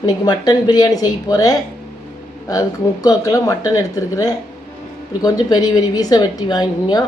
இன்றைக்கி மட்டன் பிரியாணி செய்ய போகிறேன். அதுக்கு 3/4 கிலோ மட்டன் எடுத்துருக்குறேன். இப்படி கொஞ்சம் பெரிய பெரிய பீஸை வெட்டி வாங்கிக்கோங்க.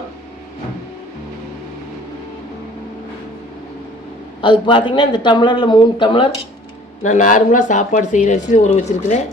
அதுக்கு பார்த்திங்கன்னா இந்த டம்ளரில் 3 டம்ளர் நான் நார்மலாக சாப்பாடு செய்கிற அரிசி ஊற வச்சுருக்கிறேன்.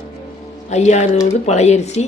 560 பழைய அரிசி.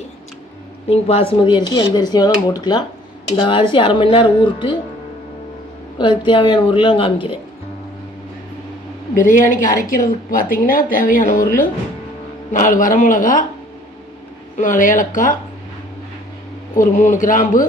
நீங்கள் பாசுமதி அரிசி எந்த அரிசி வேணாலும் போட்டுக்கலாம். இந்த அரிசி அரை மணி நேரம் ஊறிட்டு அதுக்கு தேவையான பொருள்லாம் காமிக்கிறேன். பிரியாணிக்கு அரைக்கிறதுக்கு பார்த்திங்கன்னா தேவையான பொருள் 4 வரமிளகா, 4 ஏலக்காய், ஒரு 3 கிராம்பு,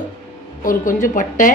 ஒரு கொஞ்சம் பட்டை,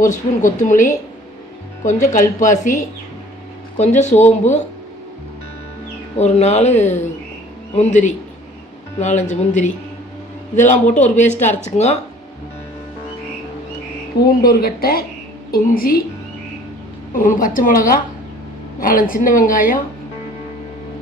1 ஸ்பூன் கொத்தமல்லி, கொஞ்சம் கல்பாசி, கொஞ்சம் சோம்பு, ஒரு 4 முந்திரி, 4-5 முந்திரி, இதெல்லாம் போட்டு ஒரு பேஸ்ட்டாக அரைச்சிக்கோங்க. பூண்டு ஒரு கட்டை, இஞ்சி, 3 பச்சை மிளகா, 4 சின்ன வெங்காயம்,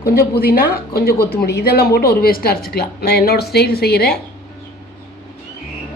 கொஞ்சம் புதினா, கொஞ்சம் கொத்தமல்லி, இதெல்லாம் போட்டு ஒரு பேஸ்ட்டாக அரைச்சிக்கலாம். நான் என்னோடய ஸ்டைல் செய்கிறேன்.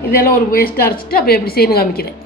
இதெல்லாம் ஒரு பேஸ்ட்டாக அரைச்சிட்டு அப்போ எப்படி செய்யணும் காமிக்கிறேன்.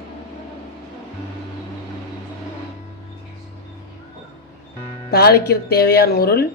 தாளிக்கிறதுக்கு தேவையான பொருள்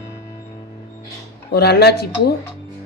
ஒரு அன்னாச்சி பூ,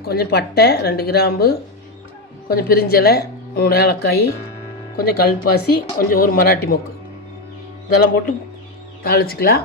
கொஞ்சம் பட்டை, 2 கிராம்பு, கொஞ்சம் பிரிஞ்சலை, 3 ஏலக்காய், கொஞ்சம் கல்பாசி, கொஞ்சம் ஒரு மராட்டி மொக்கு, இதெல்லாம் போட்டு தாளிச்சிக்கலாம்.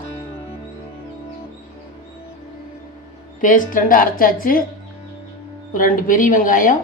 பேஸ்ட் 2 அரைச்சாச்சு. ஒரு 2 பெரிய வெங்காயம்,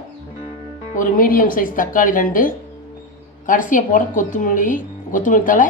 ஒரு மீடியம் சைஸ் தக்காளி 2, கடைசியாக போட கொத்தமல்லி தழை,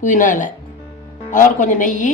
புதினா இலை, அதோட கொஞ்சம் நெய்,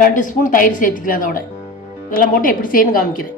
2 ஸ்பூன் தயிர் சேர்த்துக்கலாம். அதோட இதெல்லாம் போட்டு எப்படி செய்யணும் காமிக்கிறேன்.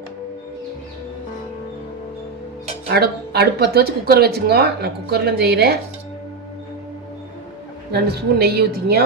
அடுப்பத்தை வச்சு குக்கர் வச்சுங்க. நான் குக்கரில் செய்கிறேன். 2 ஸ்பூன் நெய் ஊற்றிங்க.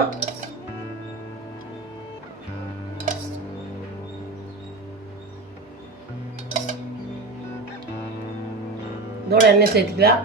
இதோட எண்ணெய் சேர்த்துக்கலாம்.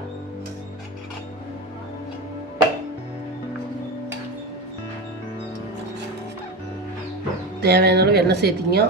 தேவையான அளவு எண்ணெய் சேர்த்திங்க.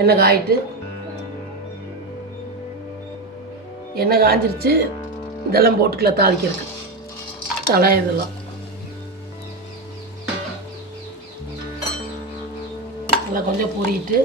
எண்ணெய் காயிட்டு எண்ணெய் காஞ்சிருச்சு. இதெல்லாம் போட்டுக்கலாம். தாளிக்கிறது தலை இதெல்லாம் நல்லா கொஞ்சம் பொரியிட்டு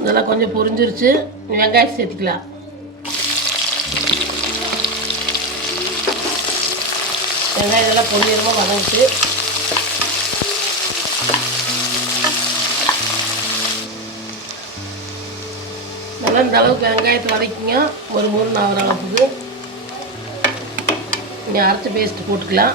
இதெல்லாம் கொஞ்சம் பொரிஞ்சிருச்சு. வெங்காயம் சேர்த்துக்கலாம். வெங்காயம் இதெல்லாம் பொன்னிறமாக வதங்கிட்டு நல்லா இந்த அளவுக்கு வெங்காயத்தை வதக்கிங்க. ஒரு 3 ஆகிற அளவுக்கு நீங்கள் அரைச்சி பேஸ்ட்டு போட்டுக்கலாம்.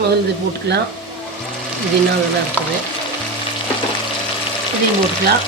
முதல்ல இது போட்டுக்கலாம். புதினா இதெல்லாம் இருக்குது, இதையும் போட்டுக்கலாம்.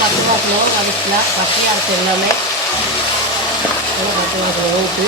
பச்சை வாசனம் வதக்கலாம். பச்சையாக அரைச்சி எல்லாமே பச்சை வாசனம் ஊற்று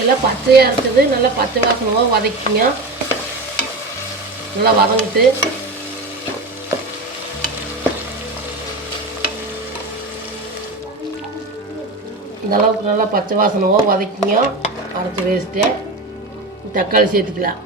எல்லாம் பச்சையாக அரைச்சது நல்லா பச்சை வாசனமாக வதக்கிங்க. நல்லா வதங்கிட்டு இந்த அளவுக்கு நல்லா பச்சை வாசனமாக வதக்கிங்க. அரைச்சி வேஸ்ட்டு தக்காளி சேர்த்துக்கலாம்.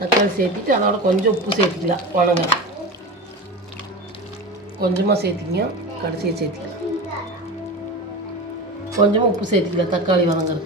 தக்காளி சேர்த்துட்டு அதோட கொஞ்சம் உப்பு சேர்த்துக்கலாம். வணங்க கொஞ்சமாக சேர்த்திங்க. கடைசியாக சேர்த்துக்கலாம். கொஞ்சமாக உப்பு சேர்த்துக்கலாம் தக்காளி வதங்கிறது.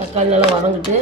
தக்காளி நல்லா வதங்கிட்டு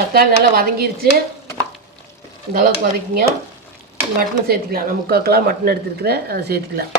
தக்காளி நல்லா வதங்கிருச்சு. இந்த அளவுக்கு வதக்கிங்க. மட்டனை சேர்த்துக்கலாம். நான் 3/4 கிலோ மட்டன் எடுத்துருக்கிறேன், அதை சேர்த்துக்கலாம்.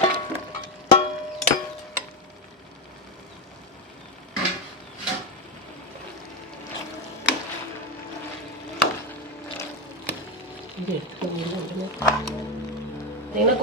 பார்த்திங்கன்னா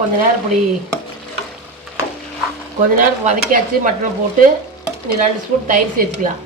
கொஞ்ச நேரம் வதக்கியாச்சு. மட்டனை போட்டு நீ 2 ஸ்பூன் தயிர் சேர்த்துக்கலாம்.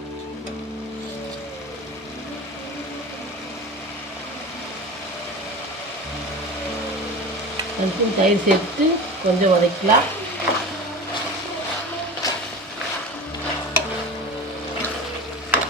தயிர் சேர்த்து கொஞ்சம் வதக்கலாம்.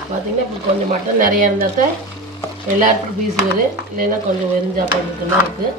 பார்த்திங்கன்னா இப்போ கொஞ்சம் மட்டன் நிறையா இருந்தால் தான் எல்லாத்துக்கும் பீஸ் வரும். இல்லைன்னா கொஞ்சம் வெறும் சாப்பாடு தான் இருக்குது.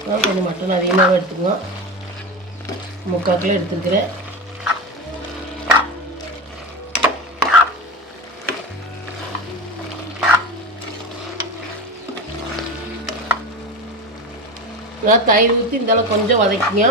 அதனால் கொஞ்சம் மட்டன் அதிகமாகவே எடுத்துக்குவோம். 3/4 கிலோ எடுத்துருக்கிறேன். நான் தயிர் ஊற்றி இந்தளவு கொஞ்சம் வதக்கிங்க.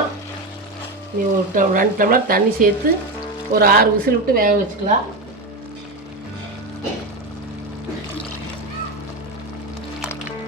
நீ ஒரு 2 டம்ளர் தண்ணி சேர்த்து ஒரு 6 விசில் விட்டு வேக வச்சுக்கலாம்.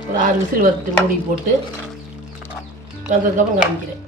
ஒரு 6 விசில் வறுத்து மூடி போட்டு வந்ததுக்கப்புறம் காமிக்கிறேன்.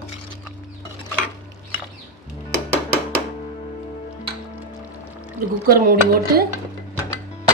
இது குக்கர் மூடி போட்டு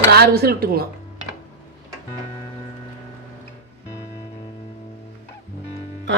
ஒரு 6 விசில் விட்டுங்க.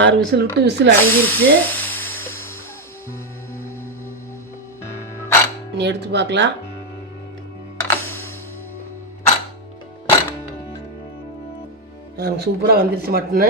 6 விசில் விட்டு விசில் அடங்கிருச்சு. நீ எடுத்து பார்க்கலாம். சூப்பராக வந்துருச்சு மட்டனு.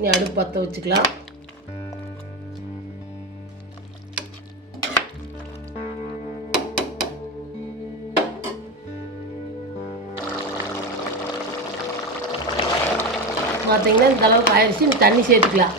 நீ அடுப்பு பற்ற வச்சுக்கலாம். பார்த்தீங்கன்னா இந்த அளவுக்கு ஆயிடுச்சு. தண்ணி சேர்த்துக்கலாம்.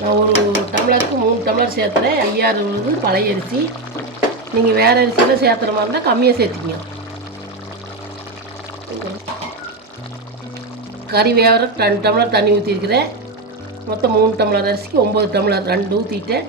நான் ஒரு டம்ளருக்கு 3 டம்ளர் சேர்த்துறேன். 50 பழைய அரிசி. நீங்கள் வேறு அரிசியில் சேர்த்துற மாதிரி இருந்தால் கம்மியாக சேர்த்துக்கிங்க. கறி வேற 2 டம்ளர் தண்ணி ஊற்றிருக்கிறேன். மொத்தம் 3 டம்ளர் அரிசிக்கு 9 டம்ளர் 2 ஊற்றிட்டேன்.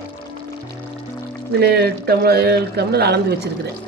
இதில் 7 டம்ளர் அளந்து வச்சுருக்கிறேன்.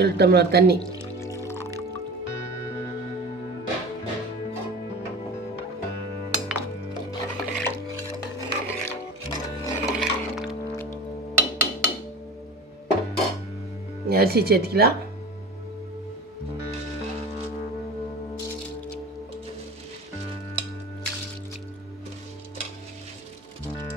7 டம்ளர் தண்ணி. அரிசி சேர்த்துக்கலாம்.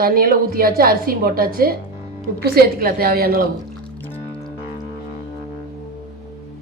தண்ணியெல்லாம் ஊற்றியாச்சு. அரிசியும் போட்டாச்சு. உப்பு சேர்த்துக்கலாம் தேவையான அளவு.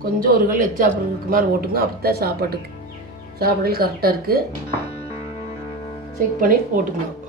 கொஞ்சம் ஒரு கல் எச்சாப்பு இருக்க மாதிரி போட்டுங்க. அப்போ தான் சாப்பாடுகள் கரெக்டாக இருக்குது. செக் பண்ணி போட்டுக்கணும்.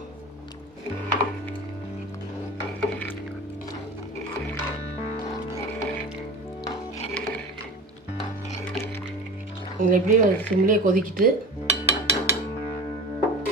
இங்கே எப்படியே சிம்லேயே கொதிக்கிட்டு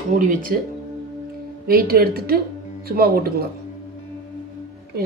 மூடி வச்சு வெயிட் எடுத்துகிட்டு சும்மா போட்டுக்குங்க.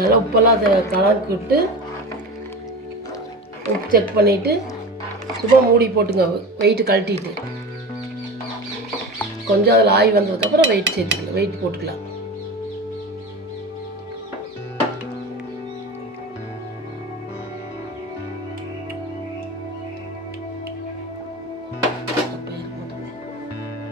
நல்லா உப்பெல்லாம் அதை கலக்கிட்டு உப்பு செக் பண்ணிவிட்டு சும்மா மூடி போட்டுங்க. வெயிட்டு கழட்டிட்டு கொஞ்சம் அதில் ஆவி வந்ததுக்கப்புறம் வெயிட் சேர்த்துக்கலாம். வெயிட் போட்டுக்கலாம்.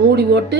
மூடி போட்டு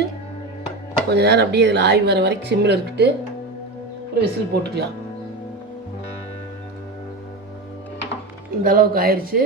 கொஞ்சம் நேரம் அப்படியே இதில் ஆவி வர வரைக்கும் சிம்மில் இருக்கிட்டு ஒரு விசில் போட்டுக்கலாம். இந்த அளவுக்கு ஆயிடுச்சு.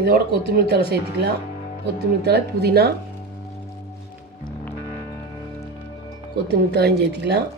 இதோட கொத்தமல்லி தழை சேர்த்துக்கலாம். கொத்தமல்லி தழை, புதினா, கொத்தமல்லி தழையும் சேர்த்துக்கலாம்.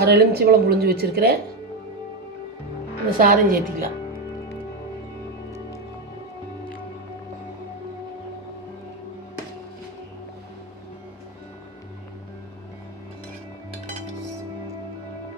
அரை எலுமிச்சம்பழம் புழிஞ்சு வச்சுருக்கிறேன். இந்த சாதம் சேர்த்திக்கலாம்.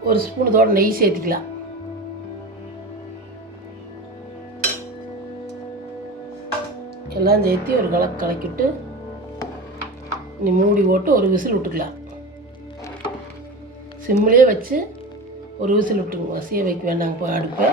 ஒரு ஸ்பூன் இதோட நெய் சேர்த்திக்கலாம். எல்லாம் சேர்த்து ஒரு கலக்கிட்டு நீ மூடி போட்டு ஒரு விசில் விட்டுக்கலாம். சிம்மிலே வச்சு ஒரு விசில் விட்டுக்குங்க. வசிய வைக்க வேண்டாங்க. இப்போ அடுப்பை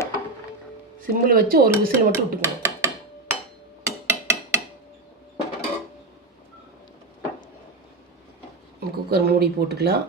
சிம்மில் வச்சு ஒரு விசில் மட்டும் விட்டுக்குங்க. குக்கர் மூடி போட்டுக்கலாம்.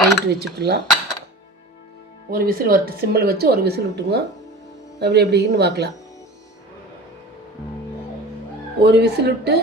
வெயிட் வச்சுக்கலாம். ஒரு விசில் வரட்டு. சிம்மில் வச்சு ஒரு விசில் விட்டுங்க. அப்படி எப்படின்னு பார்க்கலாம். ஒரு விசில் விட்டு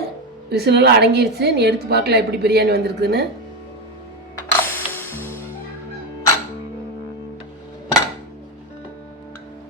விசிலெல்லாம் அடங்கிடுச்சு. நீ எடுத்து பார்க்கலாம் எப்படி பிரியாணி வந்திருக்குதுன்னு.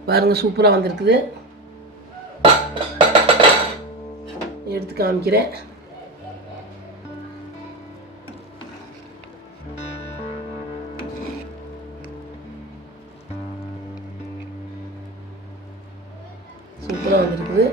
பாருங்கள், சூப்பராக வந்திருக்குது. எடுத்து காமிக்கிறேன். சூப்பராக வந்திருக்குது.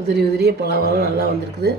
உதிரி உதிரியே பழம் நல்லா வந்திருக்குது.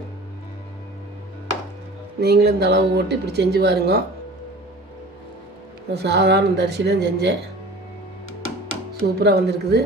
நீங்களும் இந்த அளவு போட்டு இப்படி செஞ்சு பாருங்க. நான் சாதாரண இந்த அரிசியில் தான் செஞ்சேன். சூப்பராக வந்திருக்குது.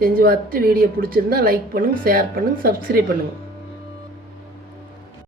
செஞ்சு பார்த்துட்டு வீடியோ பிடிச்சிருந்தா லைக் பண்ணுங்கள், ஷேர் பண்ணுங்கள், சப்ஸ்கிரைப் பண்ணுங்கள்.